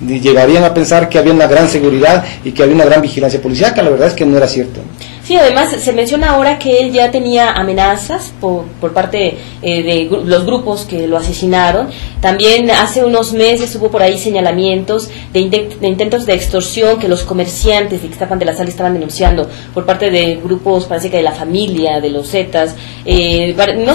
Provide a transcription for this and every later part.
llegarían a pensar que había una gran seguridad y que había una gran vigilancia policial, que la verdad es que no era cierto. Sí, además se menciona ahora que él ya tenía amenazas por parte de los grupos que lo asesinaron. También hace unos meses hubo por ahí señalamientos de intentos de extorsión que los comerciantes de Ixtapan de la Sal estaban denunciando por parte de grupos, parece que de la familia, de los Zetas. No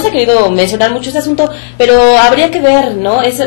se ha querido mencionar mucho ese asunto, pero habría que ver, ¿no? Ese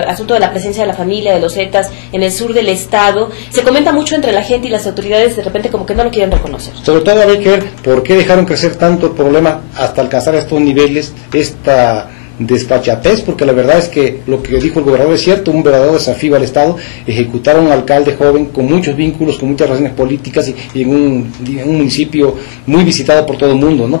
asunto de la presencia de la familia, de los Zetas en el sur del estado. Se comenta mucho entre la gente y las autoridades, de repente como que no lo quieren reconocer. Sobre todo hay que ver por qué dejaron crecer tanto el problema hasta alcanzar estos niveles, esta desfachatez, porque la verdad es que lo que dijo el gobernador es cierto, un verdadero desafío al Estado, ejecutar a un alcalde joven con muchos vínculos, con muchas relaciones políticas y en un municipio muy visitado por todo el mundo, ¿no?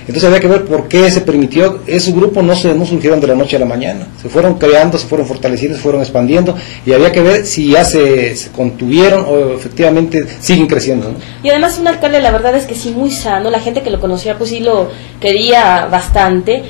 Entonces había que ver por qué se permitió. Esos grupos no surgieron de la noche a la mañana, se fueron creando, se fueron fortaleciendo, se fueron expandiendo, y había que ver si ya se contuvieron o efectivamente siguen creciendo, ¿no? Y además un alcalde, la verdad es que sí, muy sano, la gente que lo conocía pues sí lo quería bastante.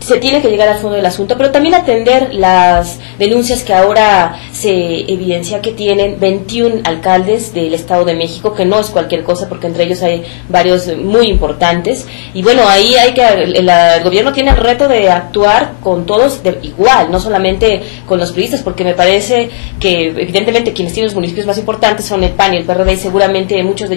Se tiene que llegar al fondo del asunto, pero también atender las denuncias que ahora se evidencia que tienen 21 alcaldes del Estado de México, que no es cualquier cosa, porque entre ellos hay varios muy importantes, y bueno, ahí el gobierno tiene el reto de actuar con todos igual, no solamente con los priistas, porque me parece que evidentemente quienes tienen los municipios más importantes son el PAN y el PRD, y seguramente muchos de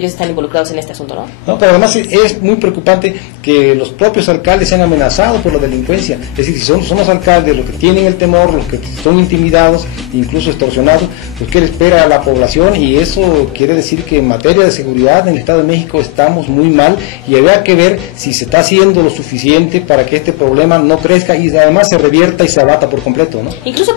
ellos están involucrados en este asunto, ¿no? No, pero además es muy preocupante que los propios alcaldes sean amenazados por la delincuencia. Es decir, si son los alcaldes los que tienen el temor, los que son intimidados, incluso extorsionados, pues ¿qué le espera a la población? Y eso quiere decir que en materia de seguridad en el Estado de México estamos muy mal, y habría que ver si se está haciendo lo suficiente para que este problema no crezca y además se revierta y se abata por completo, ¿no? Incluso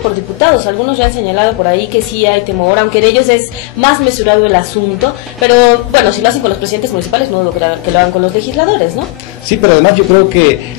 por diputados, algunos ya han señalado por ahí que sí hay temor, aunque en ellos es más mesurado el asunto, pero bueno, si lo hacen con los presidentes municipales, no dudo que lo hagan con los legisladores, ¿no? Sí, pero además yo creo que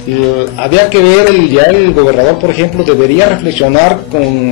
habría que ver, ya el gobernador, por ejemplo, debería reflexionar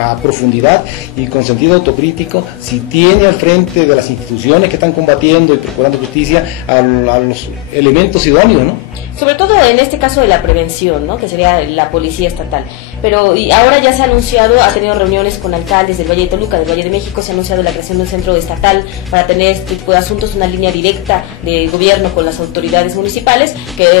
a profundidad y con sentido autocrítico si tiene al frente de las instituciones que están combatiendo y procurando justicia a los elementos idóneos, ¿no? Sobre todo en este caso de la prevención, ¿no? Que sería la policía estatal. Pero ahora ya se ha anunciado, ha tenido reuniones con alcaldes del Valle de Toluca, del Valle de México, se ha anunciado la creación de un centro estatal para tener este tipo de asuntos, una línea directa de gobierno con las autoridades municipales, que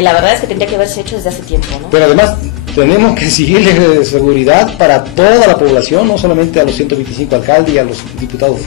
la verdad es que tendría que haberse hecho desde hace tiempo, ¿no? Pero además tenemos que exigirle seguridad para toda la población, no solamente a los 125 alcaldes y a los diputados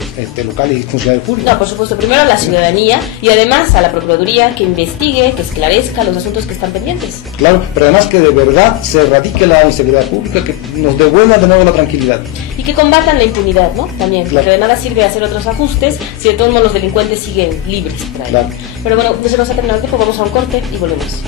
locales y funcionarios públicos. No, por supuesto, primero a la ciudadanía y además a la Procuraduría que investigue, que esclarezca los asuntos que están pendientes. Claro, pero además que de verdad se erradique la inseguridad pública, que nos devuelva de nuevo la tranquilidad. Y que combatan la impunidad, ¿no? También, claro. Porque de nada sirve hacer otros ajustes si de todos modos los delincuentes siguen libres por ahí. Claro. Pero bueno, no se nos ha terminado el tiempo, vamos a un corte y volvemos.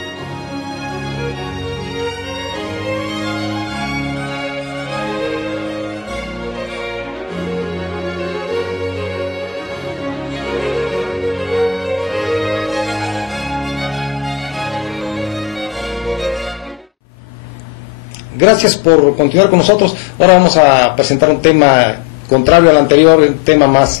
Gracias por continuar con nosotros. Ahora vamos a presentar un tema contrario al anterior, un tema más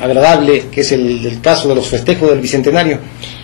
agradable, que es el caso de los festejos del Bicentenario.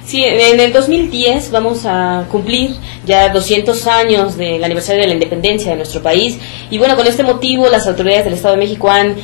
Sí, en el 2010 vamos a cumplir ya 200 años del aniversario de la independencia de nuestro país, y bueno, con este motivo las autoridades del Estado de México han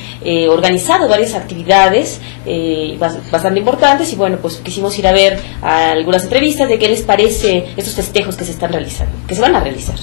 organizado varias actividades bastante importantes, y bueno, pues quisimos ir a ver algunas entrevistas de qué les parece estos festejos que se están realizando, que se van a realizar.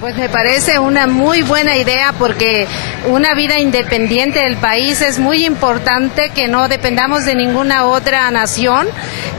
Pues me parece una muy buena idea, porque una vida independiente del país es muy importante, que no dependamos de ninguna otra nación,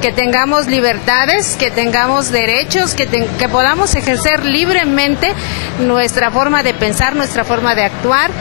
que tengamos libertades, que tengamos derechos, que podamos ejercer libremente nuestra forma de pensar, nuestra forma de actuar.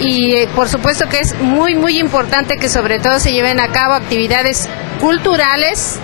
Y por supuesto que es muy importante que sobre todo se lleven a cabo actividades culturales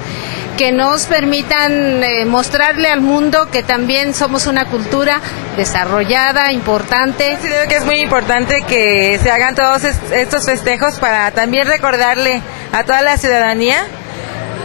que nos permitan mostrarle al mundo que también somos una cultura desarrollada, importante. Considero que es muy importante que se hagan todos estos festejos para también recordarle a toda la ciudadanía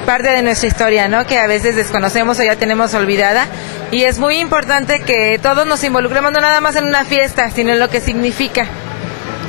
parte de nuestra historia, ¿no? Que a veces desconocemos o ya tenemos olvidada, y es muy importante que todos nos involucremos no nada más en una fiesta, sino en lo que significa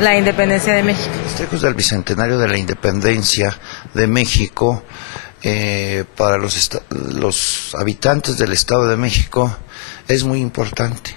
la independencia de México. Festejos del Bicentenario de la Independencia de México para los habitantes del Estado de México es muy importante,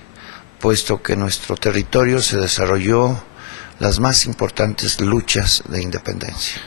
puesto que en nuestro territorio se desarrolló las más importantes luchas de independencia,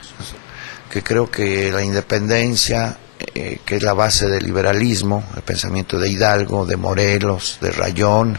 que creo que la independencia, que es la base del liberalismo, el pensamiento de Hidalgo, de Morelos, de Rayón,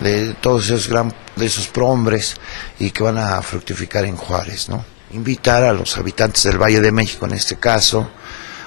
de todos esos prohombres, y que van a fructificar en Juárez, ¿no? Invitar a los habitantes del Valle de México, en este caso,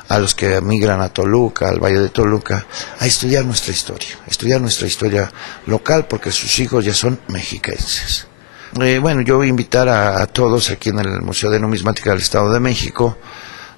a los que migran a Toluca, al Valle de Toluca, a estudiar nuestra historia local, porque sus hijos ya son mexiquenses. Bueno, yo voy a invitar a todos aquí en el Museo de Numismática del Estado de México.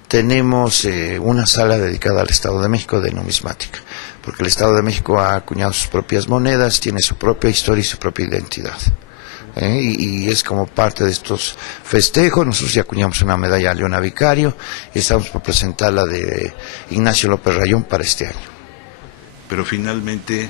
Tenemos una sala dedicada al Estado de México de numismática, porque el Estado de México ha acuñado sus propias monedas, tiene su propia historia y su propia identidad. Y es como parte de estos festejos. Nosotros ya acuñamos una medalla a Leona Vicario y estamos por presentar la de Ignacio López Rayón para este año. Pero finalmente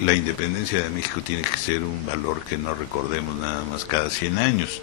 la independencia de México tiene que ser un valor que no recordemos nada más cada 100 años,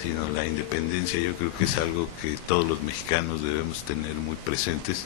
sino la independencia yo creo que es algo que todos los mexicanos debemos tener muy presentes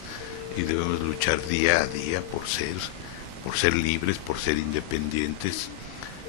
y debemos luchar día a día por ser libres, por ser independientes.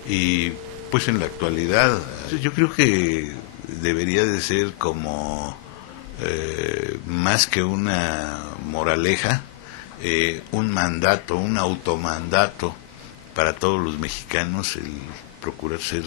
Y pues en la actualidad yo creo que debería de ser como más que una moraleja, un mandato, un automandato para todos los mexicanos, el procurar ser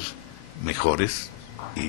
mejores, y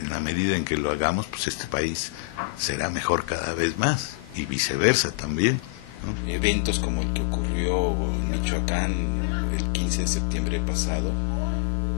en la medida en que lo hagamos, pues este país será mejor cada vez más, y viceversa también, ¿no? Eventos como el que ocurrió en Michoacán el 15 de septiembre pasado,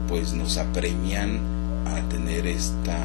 pues nos apremian a tener esta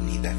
unidad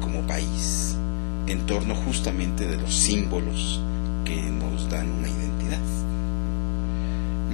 como país en torno justamente de los símbolos que nos dan una identidad.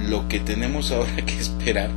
Lo que tenemos ahora que esperar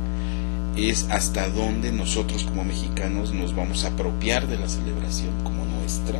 es hasta dónde nosotros como mexicanos nos vamos a apropiar de la celebración como nuestra,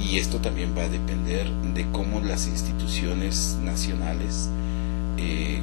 y esto también va a depender de cómo las instituciones nacionales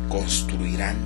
construirán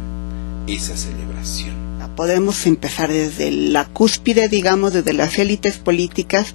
esa celebración. Podemos empezar desde la cúspide, digamos, desde las élites políticas.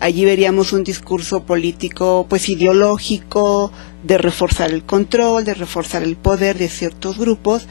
Allí veríamos un discurso político, pues ideológico, de reforzar el control, de reforzar el poder de ciertos grupos,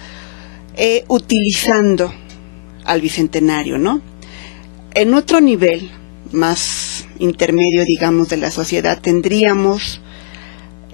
utilizando al bicentenario, ¿no? En otro nivel, más intermedio, digamos, de la sociedad, tendríamos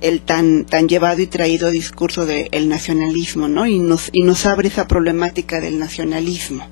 el tan llevado y traído discurso del nacionalismo, ¿no? Y nos abre esa problemática del nacionalismo.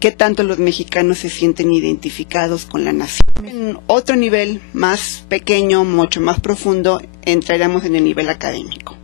¿Qué tanto los mexicanos se sienten identificados con la nación? En otro nivel más pequeño, mucho más profundo, entraríamos en el nivel académico,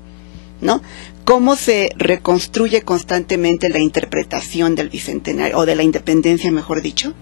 ¿no? ¿Cómo se reconstruye constantemente la interpretación del bicentenario, o de la independencia, mejor dicho?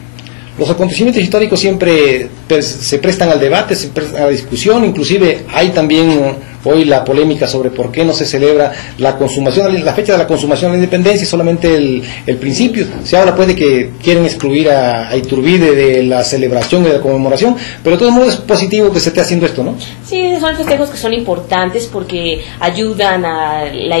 Los acontecimientos históricos siempre se prestan al debate, se prestan a la discusión. Inclusive hay también hoy la polémica sobre por qué no se celebra la consumación, la fecha de la consumación de la independencia, solamente el principio. Se habla pues de que quieren excluir a Iturbide de la celebración y de la conmemoración, pero de todos modos es positivo que se esté haciendo esto, ¿no? Sí, son festejos que son importantes porque ayudan a la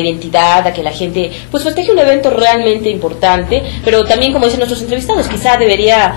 identidad, a que la gente pues festeje un evento realmente importante, pero también, como dicen nuestros entrevistados, quizá debería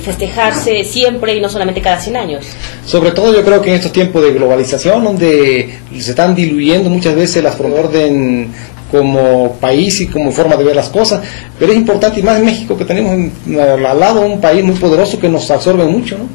festejarse siempre y no solamente cada 100 años. Sobre todo yo creo que en estos tiempos de globalización, donde se están diluyendo muchas veces las formas de orden como país y como forma de ver las cosas, pero es importante, y más en México, que tenemos al lado un país muy poderoso que nos absorbe mucho, ¿no?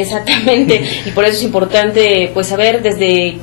Exactamente, y por eso es importante pues saber desde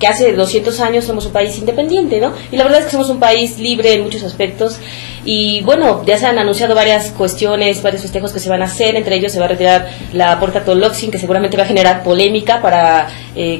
que hace 200 años somos un país independiente, ¿no? Y la verdad es que somos un país libre en muchos aspectos. Y bueno, ya se han anunciado varias cuestiones, varios festejos que se van a hacer. Entre ellos se va a retirar la Puerta Toloxin, que seguramente va a generar polémica para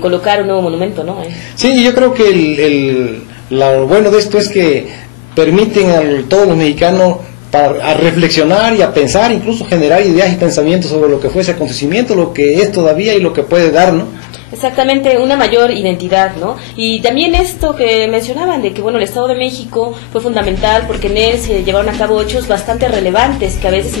colocar un nuevo monumento, ¿no? Sí, yo creo que lo bueno de esto es que permiten a todos los mexicanos a reflexionar y a pensar, incluso generar ideas y pensamientos sobre lo que fue ese acontecimiento, lo que es todavía y lo que puede dar, ¿no? Exactamente, una mayor identidad, ¿no? Y también esto que mencionaban de que, bueno, el Estado de México fue fundamental porque en él se llevaron a cabo hechos bastante relevantes que a veces se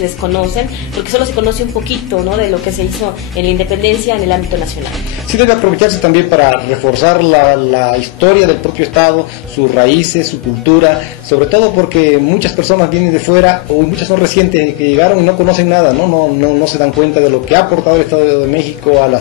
desconocen, porque solo se conoce un poquito, ¿no?, de lo que se hizo en la independencia en el ámbito nacional. Sí, debe aprovecharse también para reforzar la historia del propio Estado, sus raíces, su cultura, sobre todo porque muchas personas vienen de fuera o muchas son recientes que llegaron y no conocen nada, ¿no? No se dan cuenta de lo que ha aportado el Estado de México a la